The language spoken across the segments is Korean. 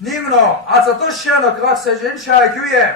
Ningu azatoshano grassejen shaikuye.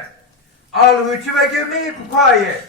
Alhou Ithive Kemi Kukhuaye.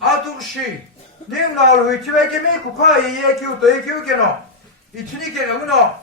Adushi. Ningu Alhou Ithive Kemi Kukhuaye yekiu doikiu keno. Itunike uno.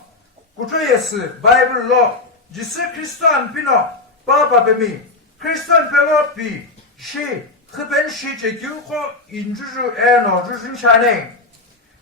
Kuchou Yesu Bible lo. Yesu Khristo anpino. Baba bemi. Khristo anpelo pi. Shi. Khben shi jekiu ko injuju eno jujun shane.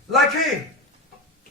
Lucky.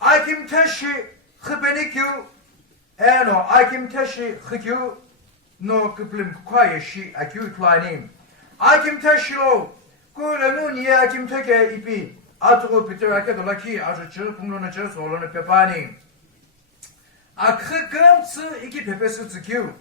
Akim teshi khbenikiu eno akim teshi khkiu no kupulumi Kukhuaye shi akiu klanim. Akim teshi lo kurenu niye akim teke ipi atugo piterake do lucky ajo chur punglono chur solono pepani. Kumtsu iki pepesu tkiu.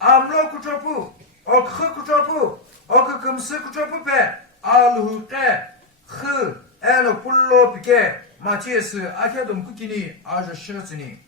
Amlo kuchopu okuxu Okukumusu kuchopu pe Alhou Ithive eno pulu pike Yesu akedum kukini ajo shirtsini.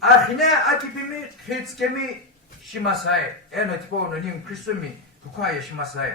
Achene akipimi Ithive Kemi shimasai eno tipo no Ningu Khristomi Kukhuaye shimasai.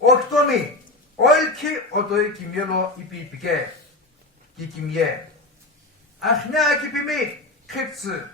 Oktomi oilki odoi kimyelo ipi pike kikimye. Achene akipimi Kükütsü.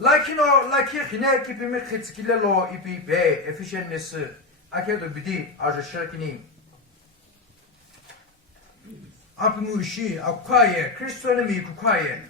Lakino laki khine akipimi Kükütsü kilelo ipi be efficientness akedo bidi ajo shirkini. Apumushi Kukhuaye Khristomi Kukhuaye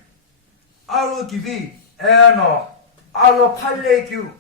alovi eno alo palekyu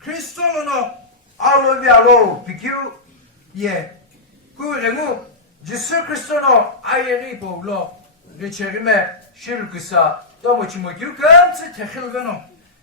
Khristo lono alovi alo pikiu ye ghengu Yesu Khristo no ayeghi pulu recherime shirkusa domochimokyu kumtsu tekhilveno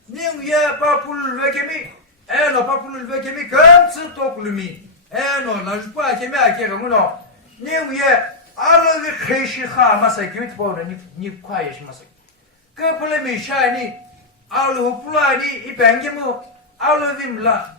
Ningu ye papulu kemi eno papulu kemi kumtsu topulumi eno lajpa kemi akeghi no Ningu ye alovi khishi kha masa gyut pawna ni Kukhuaye shimasa kupulumi shani alhou plani ibengemu alovi mla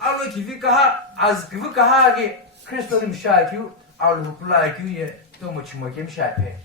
alovi kaha azgvu kaha ge Khristomi shakyu alhou plaki ye tomochimokem shape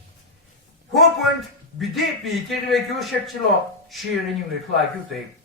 ho point bidi pike revekyu shekchilo shirini mklakyu te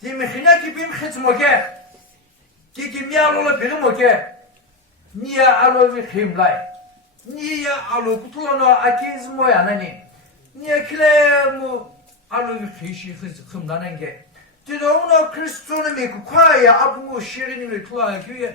timkhina ki bim khitsmoke Kiqi mialola birimoke niya alovi khimlai niya alo kutulono akizmo yanani niya klemu alovi khishi khimlanenge tidono Khristomi Kukhuaye abu shirini mklakyu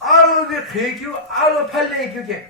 alovi khikyu alo palekyu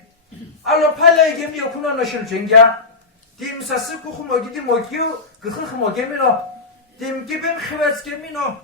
alo palekyu mi kunono shiljenga timsası kukhmo gidi mokyu kukhmo gemino tim gibim khwets gemino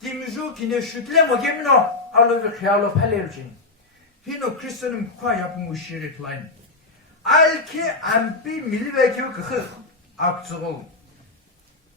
timju kine şükle mo gemino alovi khalo palelcin hino Khristomi Kukhuaye abu shirit line alki ampi milivekyu kukh aktsugol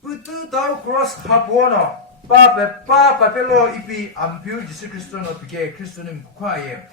butu daw cross habono Papa pelo ipi ampiu Yesu Khristo no pike Khristomi Kukhuaye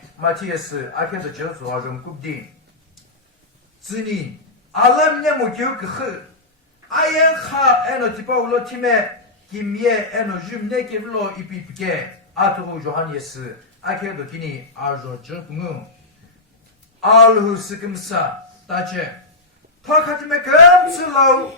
Yesu akedo jesu ajum kubdi zini alam ne mukyu kh ayen kha eno tipo ulo time kimye eno jumne kevlo ipi pike atu johan Yesu akedo kini ajo jumnu Alhou Sukimsa tache takatime kumtsu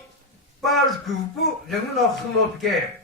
baj gupu renguno khlo pike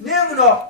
Ningu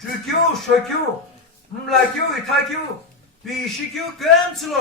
Chukyu, Shokyu, Mlakyu, Itakyu, Bishikyu, Kumtsu,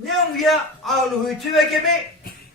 Ningu ya Alhou Ithive Kemi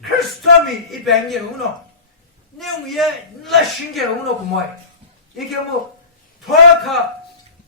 Khristomi ibenge uno. Ningu ya lashinge uno kumoi. Ikemu toka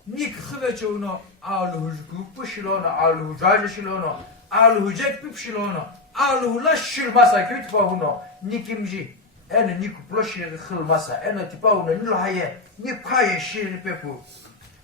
nik khvecho uno Alhou gupu shilono, Alhou jaje shilono, Alhou jekpip shilono, Alhou lashil masa kyutpa uno, nikimji. ene niku ploshiri khilmasa ene tipau na nilo haye ni Kukhuaye shiri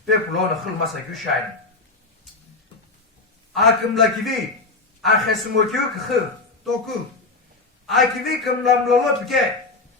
pepu lo na khilmasa kyushain akimla kivi akhesmokyu kh toku akivi kimlam lolo pike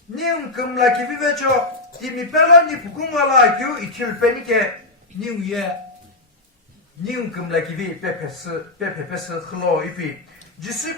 nim kimla kivi vecho timi pelo ni pukungala kyu itilpenike nim ye nim kimla kivi pepes khlo ipi Yesu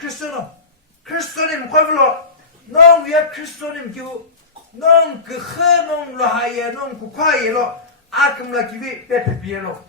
Khristomi mkwavlo non ye Khristomi kyu non khemon lo haye non Kukhuaye lo akimla kivi pepielo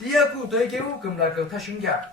diaku doikewu kimla ka tashingya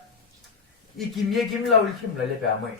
ikimye kimla ulkimla le bamwe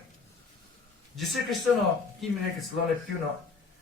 Yesu Khristono kimle kislone pyuno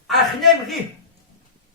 akhnem ri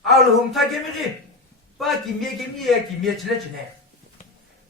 alhum tagemri ba kimye chilechine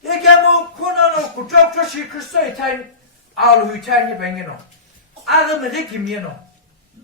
yekamo kunano kuchokcho shi Khristo itain Alhou Ithive bengeno agam ri kimyeno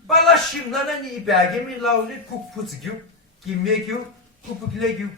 발라심 나는 이 배경이 나오는 국푸즈규 김매규 국푸길래규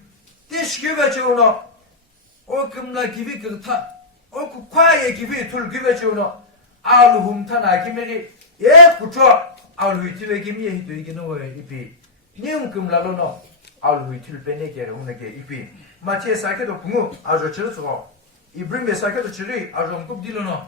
대시규가 저우노 오금나 기비 그타 okuxu gibi tul gibi çoğunu alhum tana kimleri ye kucho Alhou Ithive Kemi hidu igino ipi Ningu lono Alhou Ithive Kemi kere unake ipi mache sakedo bungu ajo chirso ibrime sakedo chiri ajo mkup dilono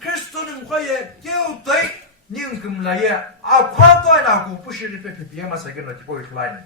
Khristomi Kukhuaye keu dai Ningu laye a kwato na ku pushiri pepe yema sakedo tipo ikhlain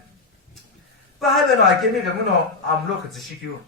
bahabe na kemi gamuno Amlo kutshikyu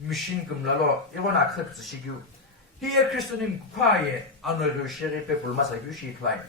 Mishin kumlalo igona kutshikyu hiye Khristomi Kukhuaye anodo shiri pepe masakyu shi ikhlain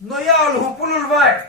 Noya Alhou puluvea,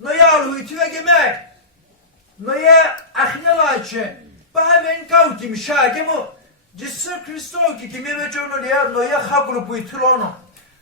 noya Alhou Ithive Kemi, noya acheni lache, bahaven kautim shagemu, Yesu Khristo Kiqi ve çoğunu noya hakulu puitu lono,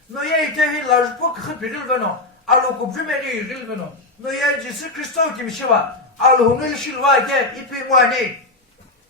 noya itehi lajpuk khpilveno, alovi rilveno, noya Yesu Khristo kim shiva, Alhou nilshilva ke ipi mwani,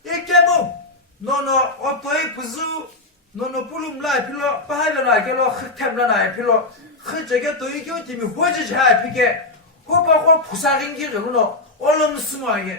ikemu, nono opoi puzu, nono pulumla pilo, bahavena kelo khtemlana pilo. Khristoga doigyo timi hoji ha pike hoba ho pusaringi rono olumsmaye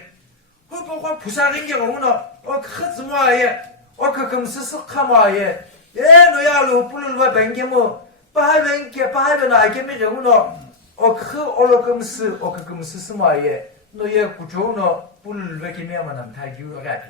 hoba ho pusaringi rono o khzmaye o kukumsu khamaye no ya lo pululwa bengemo bahana kemi rono o olokumsu o kukumsu smaye no ye Kuchou no pululwa kemi amanam tagyu rapi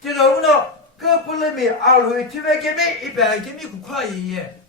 tirono kupulumi Alhou Ithive Kemi Kemi Kukhuaye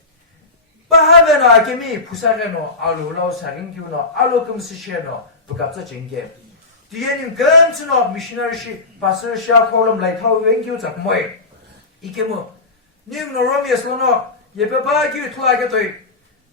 바하베나 게미 부사게노 알로라우 사링규노 알로금스시에노 부갑자 징게 뒤에는 금츠노 미시너리시 바스르시아 콜럼 라이타우 웬규 작모이 이게 뭐 닝노 로미에스노 예베바기 투하게 도이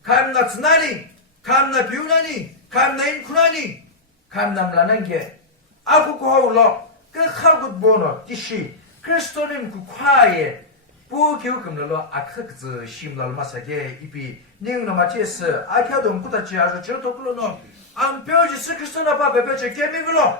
감나 츠나니 감나 비우나니 감나 인쿠나니 감남라는 게 아쿠코하울로 그 하굿 보노 기시 Khristomi Kukhuaye Bukiu kumlalo akuxu shimlal masage ipi Ningu maches akadom kutachi ajo chirtoklono ampioji Kristona pa pepe kemi vlo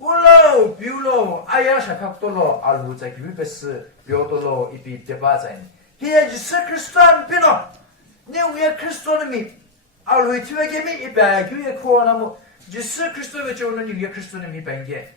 ulo biulo ayasha kaktolo Alhou Ithive Kemi biotolo ipi debazain hiye Kriston pino Ningu Khristomi Alhou Ithive Kemi ipi kuonamu Kristo ve çoğunun Ningu Khristomi benge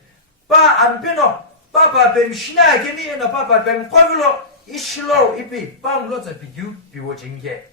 ba ampino papa bem shina kemi ena papa bem kovlo Ishlo ipi Amlo za bigu biwo jinge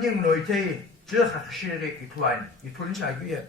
Ningu ite zhe shiri itwain itulin shagye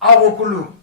awokulu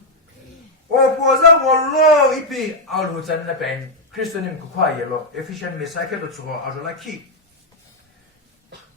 opoza wollo ipi Alhou zanna ben Khristomi Kukhuaye lo efficient mesake do tsugo ajola ki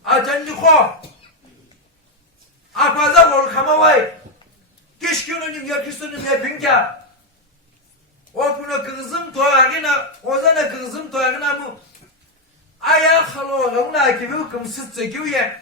ajanji kho apaza wol kamawai kishkino Ningu Khristomi bingya Opuna kızım toyagina, ozana kızım toyagina mu aya khalo rongna akivu kumtsu tsekyuye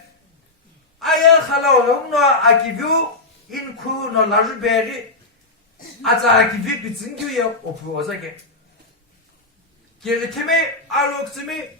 aya khalo rongna akivu inku no lajberi aza akivu bitsingyuye opu ozake Kiqi aloksimi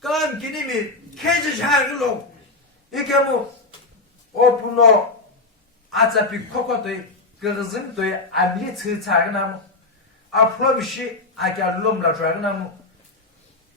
kan kinimi keji jaglo ikemu opuno aza pikokotoy kızım toy amli tsagina mu Aplomishi akalom la dragnamu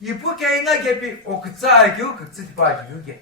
ipuke inga gepi okutsaagyu kutsitipagyu ge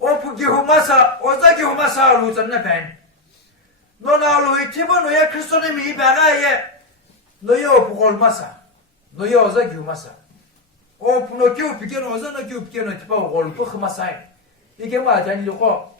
opugi humasa ozagi humasa aluzanna ben non Alhou Ithive no ya Khristomi bagaye no ya opugolmasa no ya ozagi humasa opuno ki opige no ozana ki opige no tipa ogolpu khmasai ige ma janli ko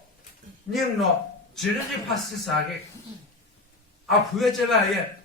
nimno jirigi passisage apuye jebaye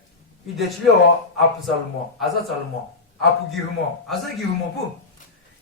이대치려 아프살모 아자살모 아프기후모 아자기후모 부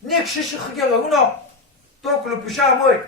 넥시시 크게가구나 또 클루프샤모이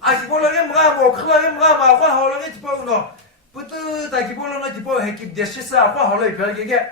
아기볼랑에 뭐가모 클랑에 뭐가마 화홀랑에 티포우노 부뜨다 기볼랑에 티포 해킵 데시사 화홀이 별게게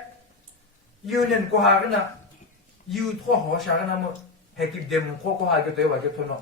유년 고하그나 유토호샤그나 뭐 해킵 데문 코코하게 되와게 토노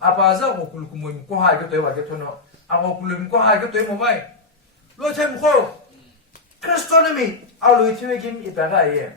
아바자 오쿨쿠모 고하게 되와게 토노 아고쿨름 고하게 되모 바이 로템코 Khristomi Alhou Ithive Kemi Kukhuaye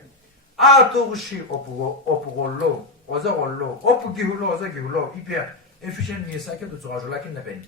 atogushi opugollo ozagollo opugihullo ozagihullo ipia efficient mesake do tsogajola kinna ben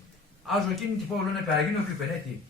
ajokin tipo lone bagino kupeneti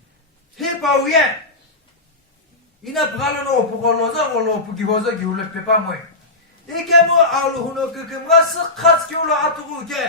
hipawiye ina bralono opugollo ozagollo opugihoza gihullo pepa moy ikemo Alhou no kukumras khatskula atuguke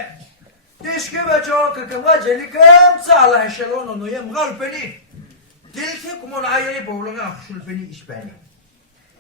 디스케바죠 그가 젤리감 살아 헬로노 노예 무갈페니 딜케 구몬 아예리 보로가 슐페니 이스페니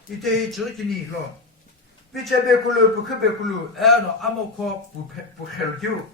이때 저기니 로 비체베쿨루 부크베쿨루 에노 아모코 부헬규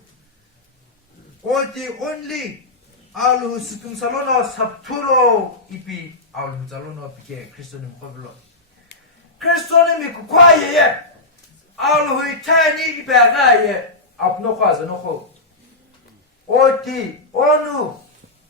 오티 온리 알루 스툼살로노 삽투로 이피 알루 잘로노 피케 크리스토님 코블로 크리스토미 쿠쿠아예 알루 이타니 이베가예 앞노카즈 노코 오티 오누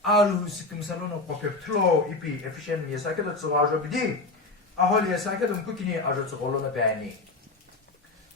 알루 스툼살로노 코페틀로 이피 에피션 예사케도 츠와조비디 아홀 예사케도 쿠키니 아조 츠골로나 베니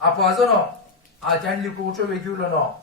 아파자노 아잔리 고초베 귤로노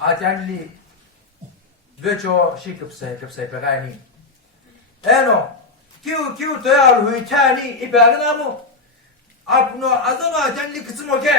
아잔리 vecho shikupse pegani eno kiu toyal huitani ibagnamu apno adona janli kitsmoke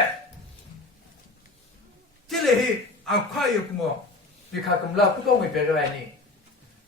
tilehi akwayo kumo bikakumla kudomi pegani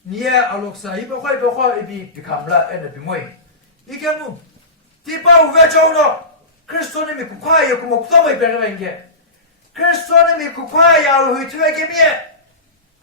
niye aloksa ibokhoi ibi bikamla eno bimoy ikemu tipa vecho no Khristomi Kukhuaye kumo kudomi pegani Khristomi Kukhuaye Alhou Ithive Kemi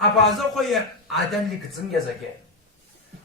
아빠서 거에 아단리 그증게서게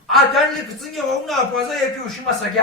아단리 그증게 오나 아빠서 얘기 오시마사게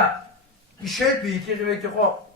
이 쉘비 기르베고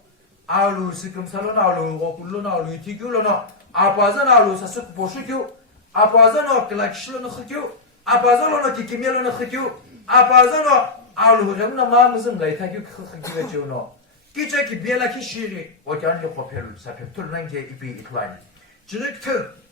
알루 스금살로나 알루 okuxu 알루 이티규로나 아빠서 알루 사스 보슈규 아빠서 클락실로나 흐규 아빠서 키키멜로나 흐규 아빠서 알루 rem나 마음은 라이타규 흐규베죠노 기적이 비엘라키 시리 오잔리 코펠 사페툴난 게 이비 이트와니 지르트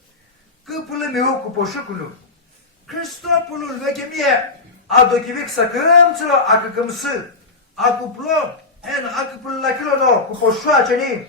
kupulumi kuposhukulu Khristo pulu vekemiye adokivik sakımçı Okukumusu akuplo en akupulla kilono kuposhu acheni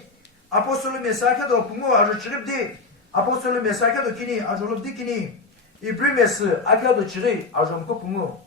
apostolu mesake do kumu ajuchiribdi apostolu mesake do kini ajolubdi kini ibrimesi akado chiri ajomko kumu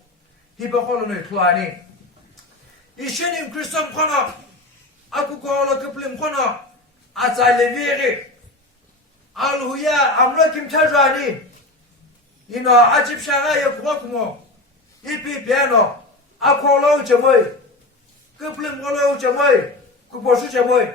hibakolono tuani işenim Khristom kono akukolo kupulum kono azaleviri Alhuya Amlo kim tajani ino ajib shaga yakwakumo ipi piano akolo jamoy kuplim golo jamoy kuposhu jamoy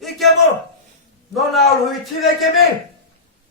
ikemo non Alhou Ithive Kemi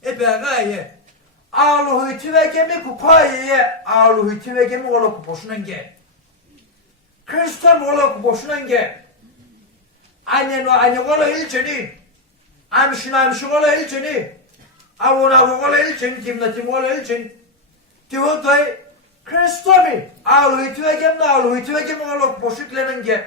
ebegaye Alhou Ithive Kemi Kukhuaye Alhou Ithive Kemi golo kuposhunan Khristo golo kuposhunan anya golo ilcheni amshigolo ilcheni awona golo ilcheni kimnatim golo ilcheni tiwotoy Khristomi Alhou Ithive Kemi Alhou Ithive Kemi golo poshuklenenge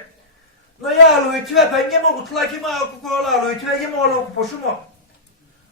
no ya Alhou Ithive pengemo kutlakima akukolo Alhou Ithive Kemi golo poshumo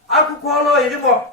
akukolo irimo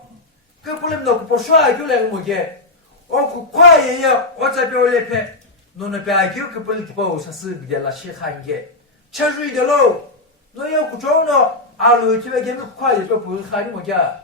kupulim no poshu agulemo ge Okukumusu ya otabeolepe no be agu kupulitipo sası bidela shihange chajuidelo no ya Kuchou no Alhou Ithive Kemi Kukhuaye to bu khani moja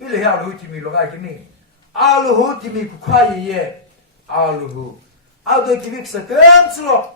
ile ya Alhou Ithive loga kimi Alhou Ithive Kukhuaye ye Alhou adokivik sakımçlo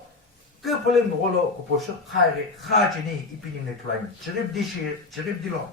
kupulum golo kuposhu khari khajini ipinine tuani chirib dilo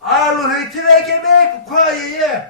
Alhou Ithive Kemi Kukhuaye ye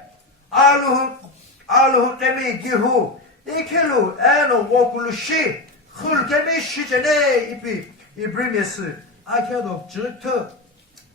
Alhou Kemi gihu ikilu eno okuxu khul kemi shijene ipi ibrimesi akado jitto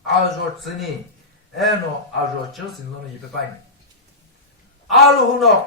azortsini eno azortsini ipepaini Alhou no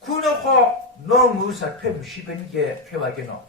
kunoko no musa pepu shibenige pewageno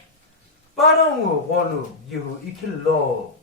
pano golu gihu ikillo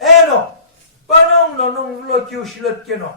eno pano no lo kiu shilotgeno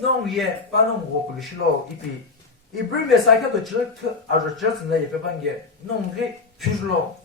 no ye pano okuxu ipi ibrimesi akado jitto azortsini ipepange nongri pujlo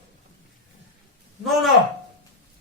no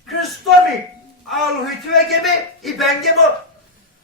Khristomi Alhou Ithive Kemi ibengemo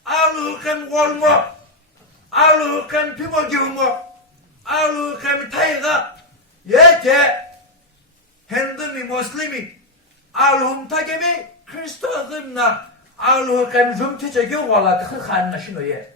Alhou kem golmo Alhou kem pimo gihumo Alhou kem tayga yeke hendumi muslimi Alhou Kemi Khristo gımna Alhou kem jumtice gyugola khanna shino ye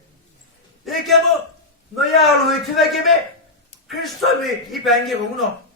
ikemo no ya Alhou Ithive Kemi Khristomi ibenge gomuno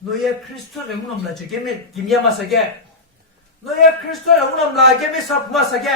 너의 크리스토를 응원함라지 게미 김야마사게 너의 크리스토를 응원함라게미 사프마사게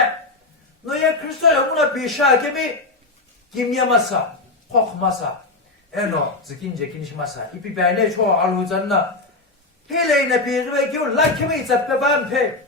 너의 크리스토를 응원함 비샤게미 김야마사 코크마사 에노 ዝ긴제 kinish마사 이피바네 초 알루잔나 힐레이나 비르베 교 라케미 잡바반페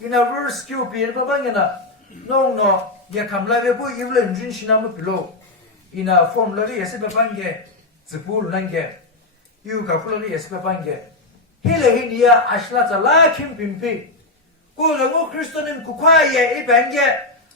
이나 버스 교 비르바방이나 노노 也看不来别不一无人军是那么比喽，伊那风了的也是别办个，直播了那个，有个不了的也是别办个，黑了黑你啊，阿是那在拉肯平平，过了我 Khristomi Kukhuaye 一般个，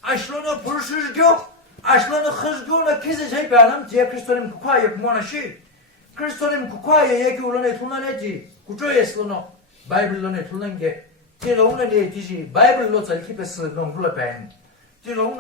阿是那不是就，阿是那很就那其实这边他们接 Khristomi Kukhuaye 不么那些 ，Khristomi Kukhuaye 也给我那同那那的，Kuchou也是那 Bible 那同那个，这个我那的就是 Bible 那在里边是弄不了办。 지금은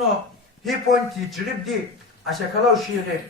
히폰티 드립디 아샤칼라우시레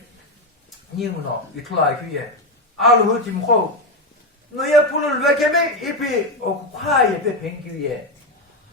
닝노 이틀라이에 알후 팀호 너야 pulu 베케메 이피 Okukumusu 베 뱅기에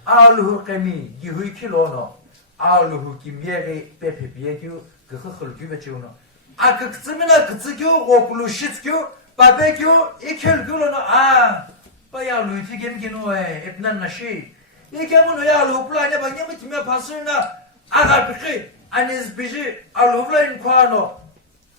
알후 케미 기후이키 lono 알후 김예게 베 페비에규 그흐흐르 규베치오노 아 그쯤이나 그츠교 오플루 시츠교 바베교 이켈규로노 아 바야루 이티겜기노에 앱난나시 이게뭐 너야 로플라냐 방냐면 팀에 봤으나 아가 pike 아니 스피지 알로플라인 과노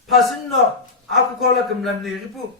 파신노 아쿠콜라 금람네 리부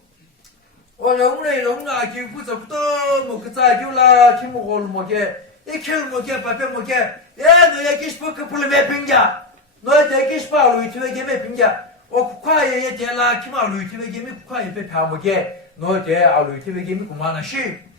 오영네 영나 아기부서부터 뭐 그자교라 김고올 뭐게 이켈 뭐게 바베 뭐게 야 너야 기스포 kupulumi 빙자 너 대기스포 알로 이티ve kemi 빙자 Okukumusu에 대라 김알로 이티ve kemi Kukhuaye 베 파모게 너 대 알로 이티ve kemi 구마나시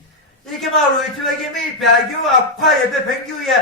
이게 바로 Ithive Kemi 배교와 Kukhuaye 뱅교에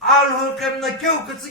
알후 겜나 Kükütsü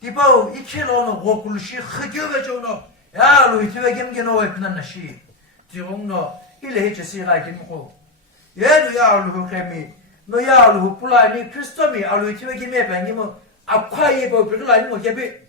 디바오 이킬로노 고kul시 흑교베조노 야로 Ithive Kemi노 에프난나시 지롱노 일레헤치시라 김고 얘도 야로 겜이 너 야로 플라니 Khristomi 알로 Ithive Kemi 뱅이모 Kukhuaye 버블라니 뭐 개베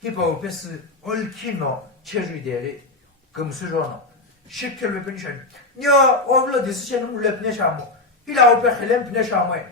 디바오 베스 올키노 체주이데리 금수로노 시켈베 펜션 냐 오블로 디스체는 물레 푸네샤모 이라오 베 헬렘 푸네샤모에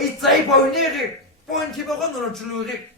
이 자이보니리 본티버가 너는 줄루리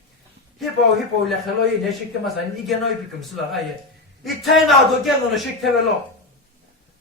히보 레헬로이 네식테마산 이게노이 비금슬라가예 이 타이나도 게노는 식테벨로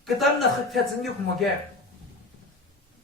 그다음나 흑태진기 구모게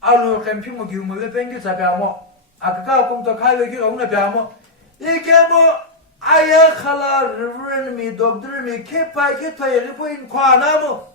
알로 캠핑모 기우모베 뱅기 자베아모 아까가 꿈도 가외기가 오늘 베아모 이게 뭐 아야 칼라 리브르미 독드르미 케파이 케타이 리보인 과나무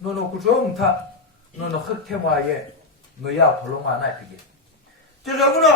너는 kuchopu mutha 너는 흑태마에 너야 poloma pike 저러고는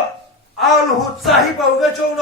알후 자히바 우베초노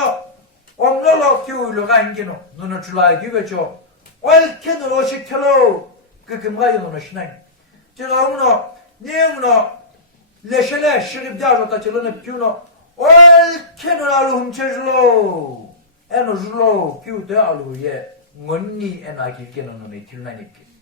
엄로로 교우로가 인기노 너는 줄라이 우베초 얼케노로 시켜로 그 금가이 너는 신앙 저러고는 니무노 레실레 시립자로다 저러는 퓨노 얼케노 알후 훔쳐줄로 에노 줄로 퓨데 알후에 뭔니 에나기 게노는 이틀나니께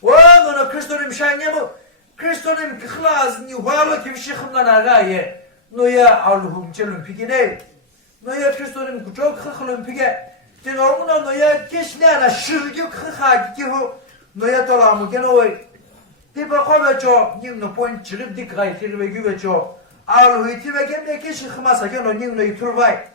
와 너는 Khristomi 샤냐모 Khristomi Kukhuaye 니와로 김시험나 나가예 너야 알후 훔쳐는 피기네 너야 Khristomi Kuchou khkhulum pike 제가오나 너야 계시냐나 실교 kh하기고 너야 돌아무 게노이 디바코베죠 님노 포인트 지립디가 이티ve 규베죠 알후 Ithive Kemi 계시 kh마사 게노 님노 이툴바이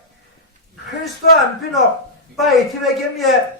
Khristo 안피노 바이 Ithive Kemi에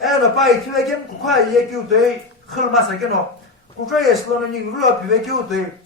에노 바이 Ithive Kemi Kukhuaye 규데 khulmasa 게노 Kuchou 슬로는 닝루라 비베교데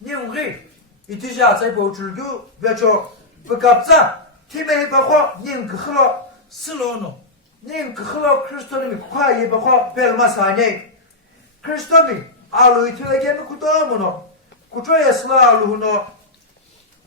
닝리 이티자 자이보줄교 베죠 부갑자 팀에 바고 닝크흐로 슬로노 닝크흐로 Khristomi Kukhuaye 바고 벨마사네 Khristomi 알로 Ithive Kemi 쿠도모노 Kuchou 슬라루노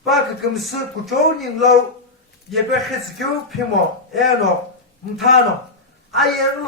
바크금스 Kuchou 닝로 예베헤스교 피모 에노 mutano ayeghi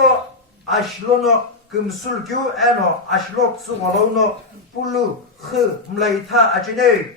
ashlono kumsulkyu eno ashlok sugolono pulu mlaita acheni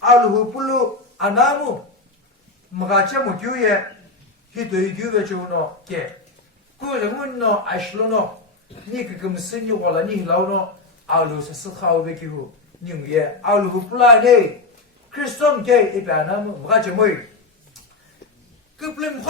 alhou pulu anamu magache mutyuye hitoyuwe chuno ke kuremunno ashlono nikumsini wala ni launo alhou saskhawbekihu nyungye alhou pulane Khristomi ke ipanamu magache moy kupulumi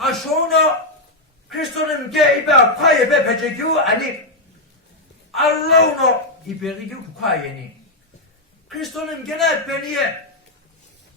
아쇼나 Khristomi ke iba Kukhuaye be peke ani Allo ibe Kukhuaye ni Khristomi ke na beniye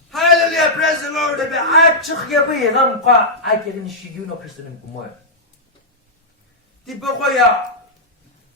hallelujah praise the Lord be achige be ram kwa akerin shiguno Khristomi kumoy tipokoya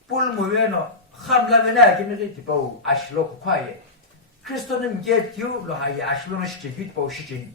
pulmu weno khamla mena kemiri tipo ashlo Kukhuaye Khristomi ke tiu lo haye ashlo no shige tipo shige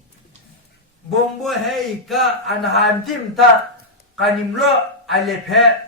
bombo heika anhamtimta kanimlo alepe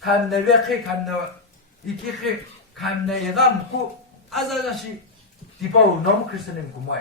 kamneveki kamne ikiki kamne yedamku azazashi 디바우 너무 크리스토님 구모에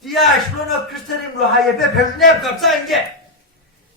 디아 시로너 크리스토님로 하예베 별nep갑자인 게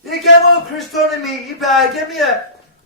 이게 뭐 크리스토님이 이바게미에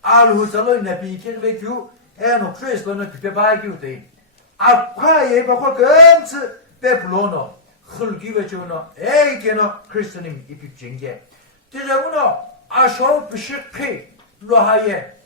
알후 잘로네 피케베 규 에노 크리스토는 피베바기우데 아콰예 바과 금츠 페푸로노 흘기베 주노 에이게노 크리스토님 이픽징게 디자우노 아쇼 비시키 로하예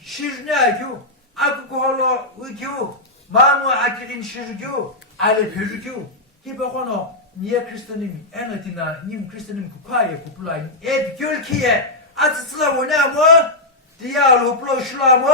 시즈냐규 아쿠코홀로 위규 마무 아키린 시즈규 알레 페주규 히바코노 니에 크리스토님 에너티나 님 크리스토님 쿠카예 쿠플라이 에비결키에 아츠슬라모냐 뭐 디아로 플로슐라모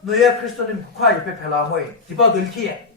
너의 크리스토님 쿠카예 베펠라모에 디바들키에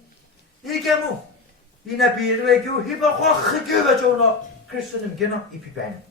이게 뭐 이나 비르웨규 히바코 흐규가 좋노 크리스토님 게노 이피벤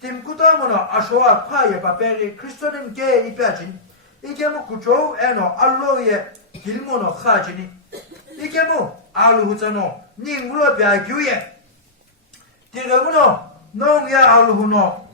팀쿠다모노 아쇼아 카예 바베리 크리스토님 게 이빠진 이게 뭐 구초우 에노 알로의 길모노 하지니 이게 뭐 알루후자노 닝구로 비아규에 디가무노 농야 알루후노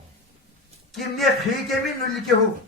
김예 피게미 눌리게후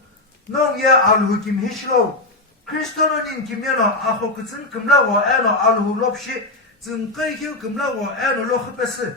농야 알루후 김히시로 크리스토노닌 김면노 아호크슨 금라고 에노 알루후 롭시 증거이규 금라고 에노 로흐베스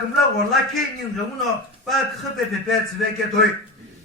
금라고 라케닌 정무노 바크베베베 즈베게 도이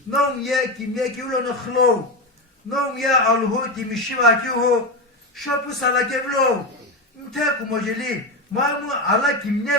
농예 김예 기울로노 흘로 농야 알루후 김시와규후 쇼프 살라게블로 인테 구모젤리 마무 알라 김네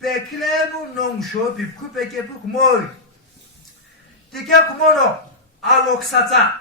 베클레무 농쇼 비쿠 peke 구모이 디케 구모노 알록사자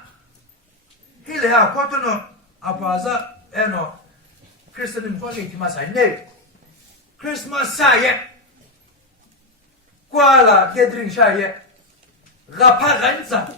힐레아 코토노 아바자 에노 크리스토님 코게 기마사이네 크리스마스사예 꽈라 게드링샤예 가파간자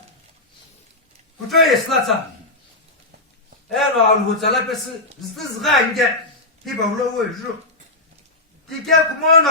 구조에 슬라자 에노 알후 잘라페스 zdizgange 히바울로우주 디게 구모노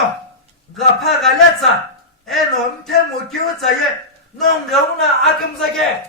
가파갈레자 에노 m테모 교자예 농가우나 아금자게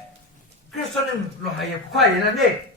크리스토님 로하예 쿠카예라네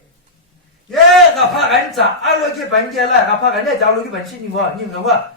예 가파간자 알로기 반게라 가파간네 자로기 반신이와 님가와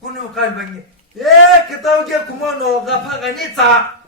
군우 칼반게 예 그다오게 구모노 가파간이자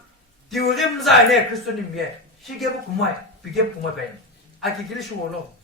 디우림자네 크리스토님게 시게부 구모에 비게 구모베 아기길시오로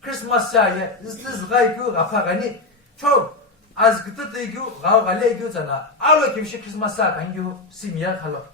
크리스마스에 zdiz가이규 가파간이 초 아즈그뜨뜨이규 가오갈레이규잖아 알로 김시 크리스마스 간규 시미야 칼로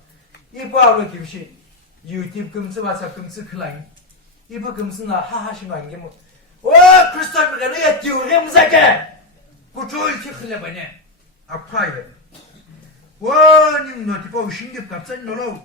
이부 알로 김시 유티브 금스 바사 금스 클라인 이부 금스나 하하신 거 아닌게 뭐와 크리스토미가 너야 디우림자게 구조일 티클레바네 아파이에 와 님노 디보 신깁 갑자기 놀러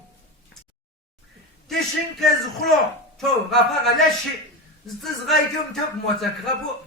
디신케즈 훌로 저 가파갈레시 zdiz가이규 탑 모자 그가부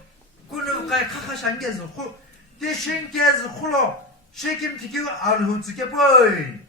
군우가이 카카샹게즈 후 디신케즈 훌로 시김티규 알후츠게 보이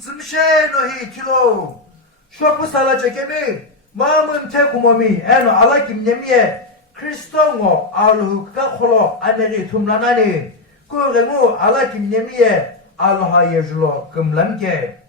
쯤셰노히 킬로 쇼프 살라제게미 마음은 태구모미 에노 알라김네미에 크리스토ngo 알후가 홀로 아네리 툼라나니 그레무 알라김네미에 알하예줄로 금람게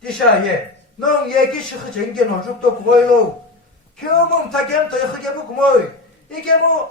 디샤예 농 얘기 시흐 쟁게노 죽도 구고이로 kemu takem to ykhgebu kumoy ikemu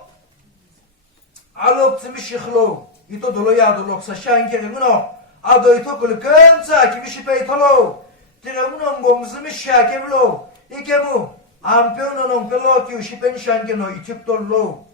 alok tsmishkhlo ito doloya dolok sa shanke ngno ado ito kulkamsa kimishpe itolo tiremuno ngomzmisha keblo ikemu ampeono non pelo ki ushipen shanke no itiptollo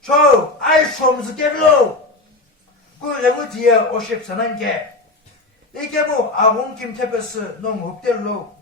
cho ai shomz keblo kuremutie oshep sananke ikemu agun kim tepes non hoptello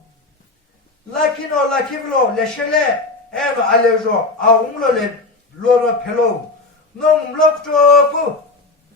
라키노 라키블로 레셸레 에노 알레조 아웅로레 로로 펠로 농록조프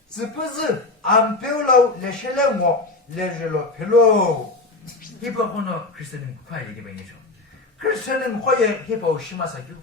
즈프즈 암페울로 레셸레모 레젤로 펠로 히바코노 크리스토님 쿠카예 얘기뱅이죠 크리스토님 코예 히바오 시마사규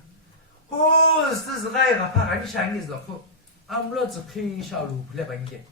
호 스즈가이가 파가니 샹기즈로 암로 즈피샤루 플레뱅게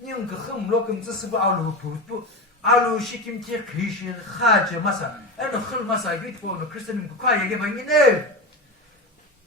님 그흠로 금즈스부 아루 부부 알루 시킴티 크리시 하제 마사 에노 흘 마사 비트보노 크리스토님 쿠카예 얘기뱅이네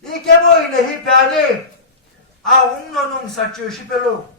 이게 뭐이네 히바네 아웅노농 사치 시벨로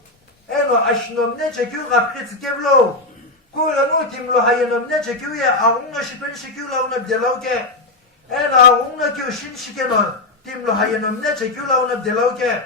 에노 아시놈네 제규가 프레츠케블로 고라노 팀로 하이놈네 제규에 아웅노 시벨 시규라우나 델라오게 에노 아웅노 규 신시게노 팀로 하이놈네 제규라우나 델라오게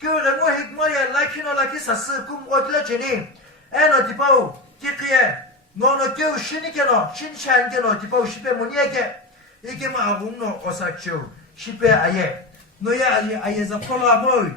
고라노 힉모에 라키노 라키 사스 꿈고틀레치니 에노 디바우 키키에 노노 규 신이게노 신샤인게노 디바우 시베 모니에게 이게 뭐 아웅노 오사치오 시베 아예 너야 아예자 폴라모이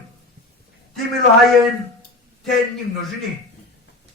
디밀로 하yen 텐닝 노주니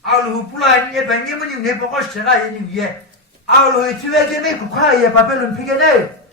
알후 플라인 예 뱅이문이 네 보고 제가 예님 위에 알후 이티베 케미 쿠쿠아ye 바벨론 피게네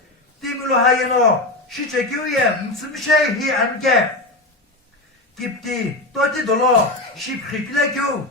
디밀로 하yen어 시제 교회 무슨셰 히 안게 깊디 또디 돌로 시프리클레 교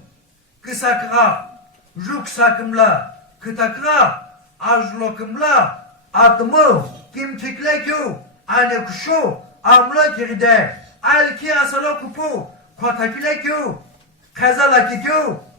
그사크가 룩사금라 그다크가 아줄로금라 아드모 김티클레 교 아네 쿠쇼 암로 기르데 알키 아살로 쿠푸 과타킬레 교 카잘라키 교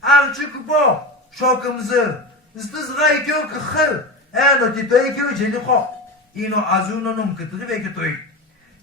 앙치 쿠포 쇼금즈 스트즈가이 교 크흐 에노 디토이 교 제니코 이노 아주노놈 그트르베 교토이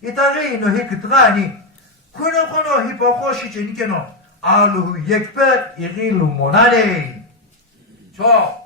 이타리 이노 히 그트가니 코노코노 히포코시 제니케노 알루 예크페 이릴루 모나레 저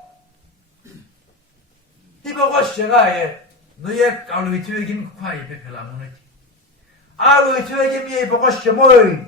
히포코시 제가에 너의 알루 이티베 케미 쿠쿠아ye 베펠라모네 알루 이티베 케미 히포코시 제모이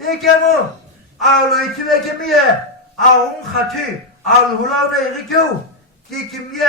이케모 알루 이티베 케미에 아웅 카티 알루 라우네 이리교 키킴예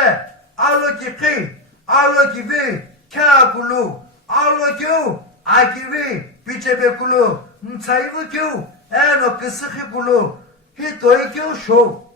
알루 키qi 알루 기비 캬굴루 알루 교 아기비 비체베 굴루 mutha 교 에노 그스히 굴루 히토이 교쇼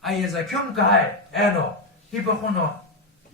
아예자 켐가이 에노 히바코노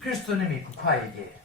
크리스토미 쿠쿠아ye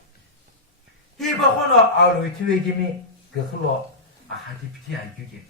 히바코노 알루 이티베 케미 그클로 아하디피티 알규게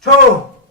저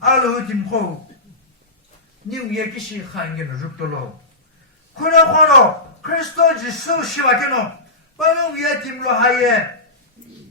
알루 김호 닝예 기시 한게노 죽돌로 코노코노 크리스토 지수 시와게노 바로 위에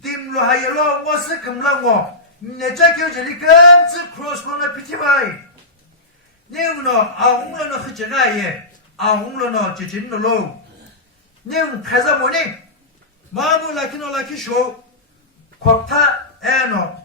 팀로 하예로 뭐스 금랑고 내자 교절이 금츠 크로스코너 피티바이 니우노 아웅로노 흐제가예 아웅로노 지진노로 니우 카자모니 마무라키노 라키쇼 콕타 에노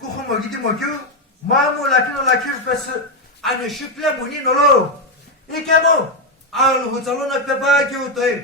쿠후모기디 모큐 마무라키노 라키르페스 아니 슈플레모니 노로 이케모 알후 잘로나 페바기오토이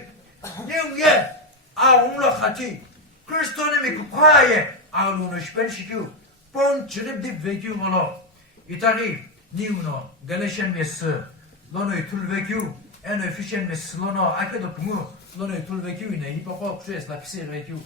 니우예 아웅로 카티 크리스토미 Kukhuaye 알루노 스펜시큐 본츠립디 베큐모노 이타리 니우노 갈레시안 메스 로노 툴베큐 에노 에피시엔 메스 로노 아케도 쿠무 로노 툴베큐네 히포코 쿠에스 라피세 베큐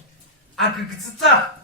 아크크츠타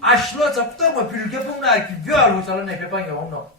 아실로 잡도모 빌게봉나 기뷰알로 잘로네 베방이 오노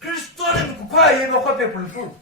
크리스토미 Kukhuaye 베코페 풀푸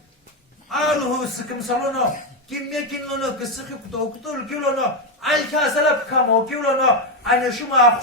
알루 스킴살로노 김메킨로노 그스키쿠도 okutul 큐로노 알카살랍 카모 큐로노 아니 슈마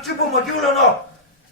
쭈보모 큐로노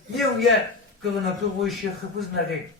니우예 그거나 그보이시 흐부즈나게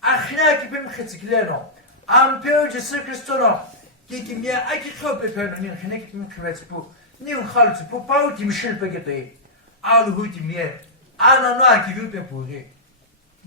아히나키 빔크츠킬레노 암페오지 스크리스토노 기기미야 아키 커페페노 니 히네키 빔크레츠푸 니우 칼츠 푸파우 팀실베게데 알루 디미에 아나노 아키뷰페푸게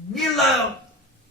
닐라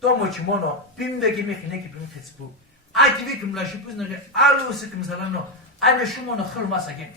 토모치모노 빔베기미 히네키 빔크레츠푸 아키비 금라슈푸즈나게 알루 스킴살라노 아니 슈모노 헐마사게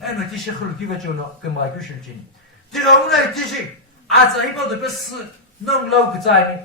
에노 티시 헐 기바조노 그마규실진 디가 오늘 티시 아자 이모도 베스 농로 그자니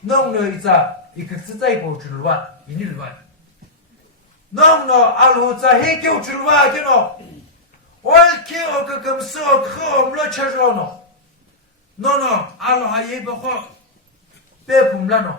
농로 이자 이크스자이 보줄와 이닐와 농로 알후자 해교줄와 게노 올키 okukumusu okukumulo 쳐줘노 노노 알하예 버코 페품라노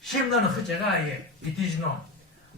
심나노 흐제가예 이티지노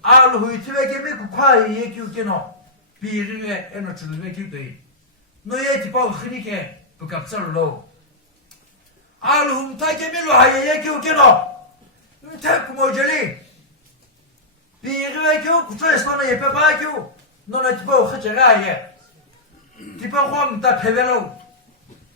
알후 이티베 케미 Kukhuaye 예규게노 비르게 에노 줄베 기도이 너의 디바우 흐리게 부갑설로 알후 타케밀로 하예 예규게노 태쿠모젤리 비르게 교 구초에서는 예페바교 너네 디바우 흐제가예 디바우 홈다 페벨로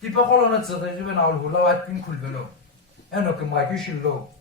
디바콜로나 즈데지베 나올훌라와 핀쿨벨로 에노 그마규실로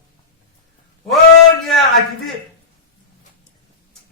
오냐 아키비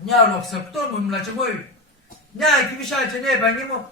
냐로 섭도 몸라지모이 냐 기비샤제네 방이모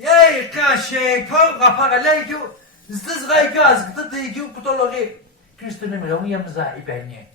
예이 카셰 코가파가 레이교 스즈가이교 아즈그트이교 쿠톨로기 크리스토미 롱이암자 이베니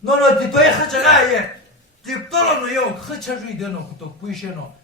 노노 디토이 하자가예 디토로노요 크차주이데노 쿠토 부이셰노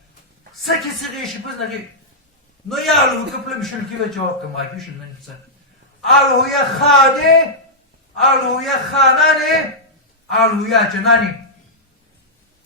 사키스리 시부즈나기 노야루 쿠플럼 슐키베죠 그마이규실난사 알후야 카니 알후야 카나니 알후야 제나니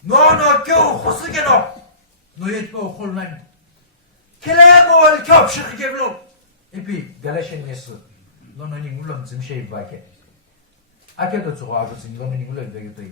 노노 교 호스게노 노예 또 홀라니 킬레고 겹시게블로 에피 갈레시안 메스 노노 닝울럼 짐셰이 바케 아케도 저거 아버지 노노 닝울럼 되겠다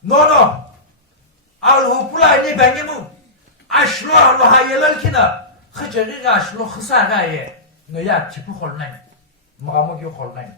노노 Alhou pulay ni bengemu. Ashlo alhou hayelal kina. Khajeri ashlo khsagaye. Noya tipu kholnay. Magamogyo kholnay.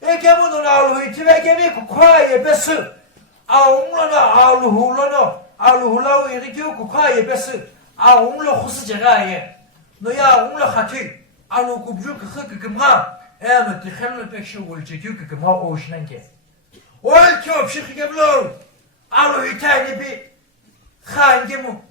Kemu no Alhou Ithive Kemi Kukhuaye besu. Aunglo no Alhou lono. Alhou lau irikyo Kukhuaye besu. Aunglo khusjagaye. Noya aunglo khati. Alhou kubju kukhukumma. No tikhel pekşu ulçekyu kukuma oşnanke. Ol çok şıkgeblo. Alhou Ithive bi khangemu.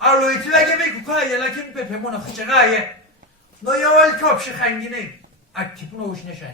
Alhou Ithive Kemi Kukhuaye lakin pepe mona khjagaye. Noya ol çok şıkhangine. Aktif no oşneşan.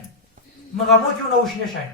Magamot yo no oşneşan.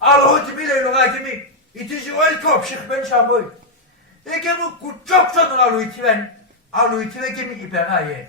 Alhou tibile loga kemi. İtici ol çok şık ben şaboy. Kemu kuchou no Alhou Ithive Kemi iperaye.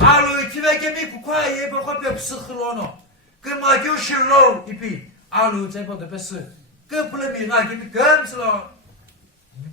Alhou Ithive Kemi Kukhuaye boko pepsu lono. Kemagyo shilo ipi. Alhou zebo de pesu. Kupulumi ngaki kumtsu.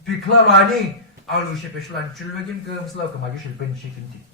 Biklarani Alhou shepeşlan çülvegin kumtsu kemagyo shilpen şikinti.